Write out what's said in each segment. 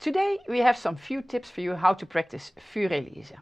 Today we have some few tips for you how to practice für Elise.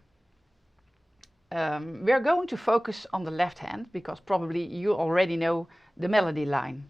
We are going to focus on the left hand because probably you already know the melody line.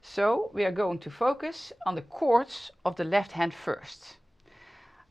So we are going to focus on the chords of the left hand first.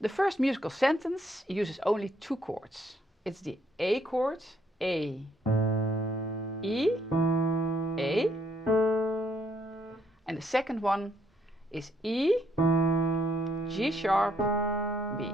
The first musical sentence uses only two chords. It's the A chord, A, E, A. And the second one is E, G sharp, B.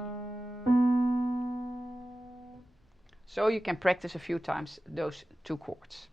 So you can practice a few times those two chords.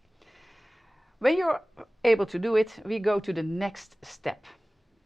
When you're able to do it, we go to the next step.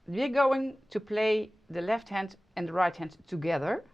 We're going to play the left hand and the right hand together,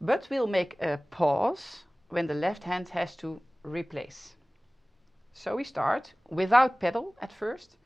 but we'll make a pause when the left hand has to replace. So we start without pedal at first.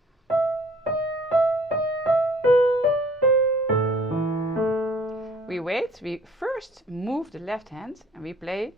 We wait, we first move the left hand and we play.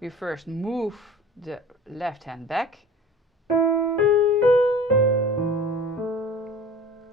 We first move the left hand back.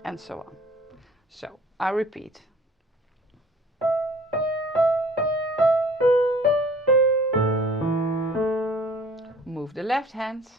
And so on. So I repeat. Move the left hand.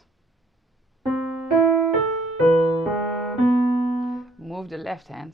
Move the left hand.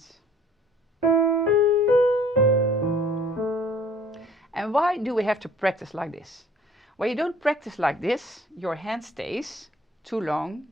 And why do we have to practice like this? When you don't practice like this, your hand stays too long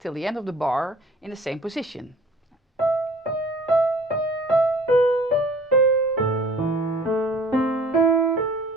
till the end of the bar in the same position.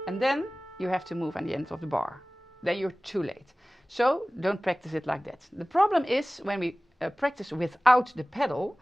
And then you have to move at the end of the bar. Then you're too late. So don't practice it like that. The problem is when we practice without the pedal,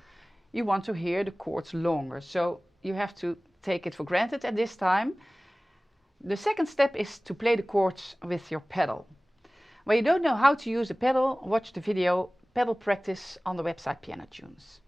you want to hear the chords longer. So you have to take it for granted at this time. The second step is to play the chords with your pedal. When you don't know how to use the pedal, watch the video Pedal Practice on the website Pianotunes.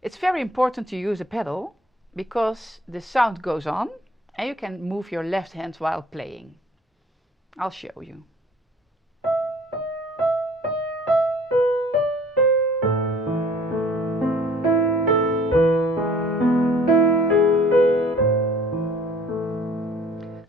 It's very important to use a pedal because the sound goes on and you can move your left hand while playing. I'll show you.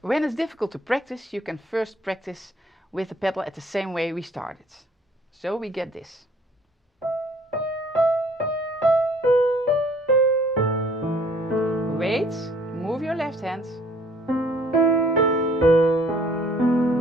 When it's difficult to practice, you can first practice with the pedal at the same way we started. So we get this. Wait, move your left hand.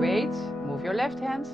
Wait, move your left hand.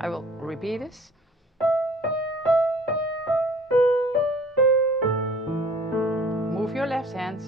I will repeat this. Move your left hand.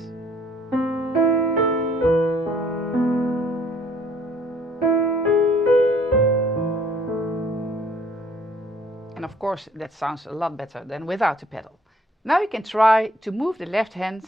And of course that sounds a lot better than without the pedal. Now you can try to move the left hand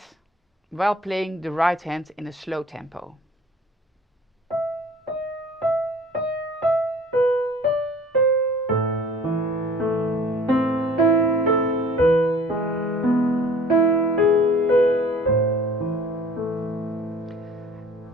while playing the right hand in a slow tempo.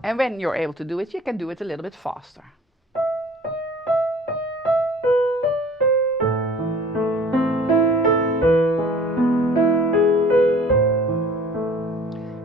And when you're able to do it, you can do it a little bit faster.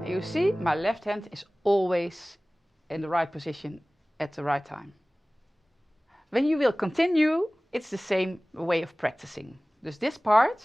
You see, my left hand is always in the right position at the right time. When you will continue, it's the same way of practicing. Dus this part.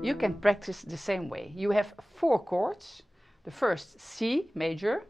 You can practice the same way. You have 4 chords. The first C major.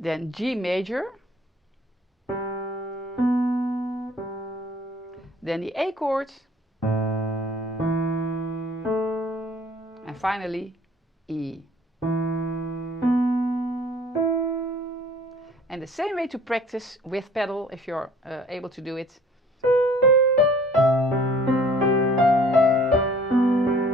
Then G major, then the A chord, and finally E. And the same way to practice with pedal, if you're able to do it.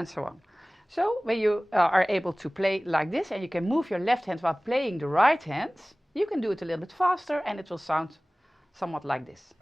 and so on. So when you are able to play like this and you can move your left hand while playing the right hand, you can do it a little bit faster and it will sound somewhat like this.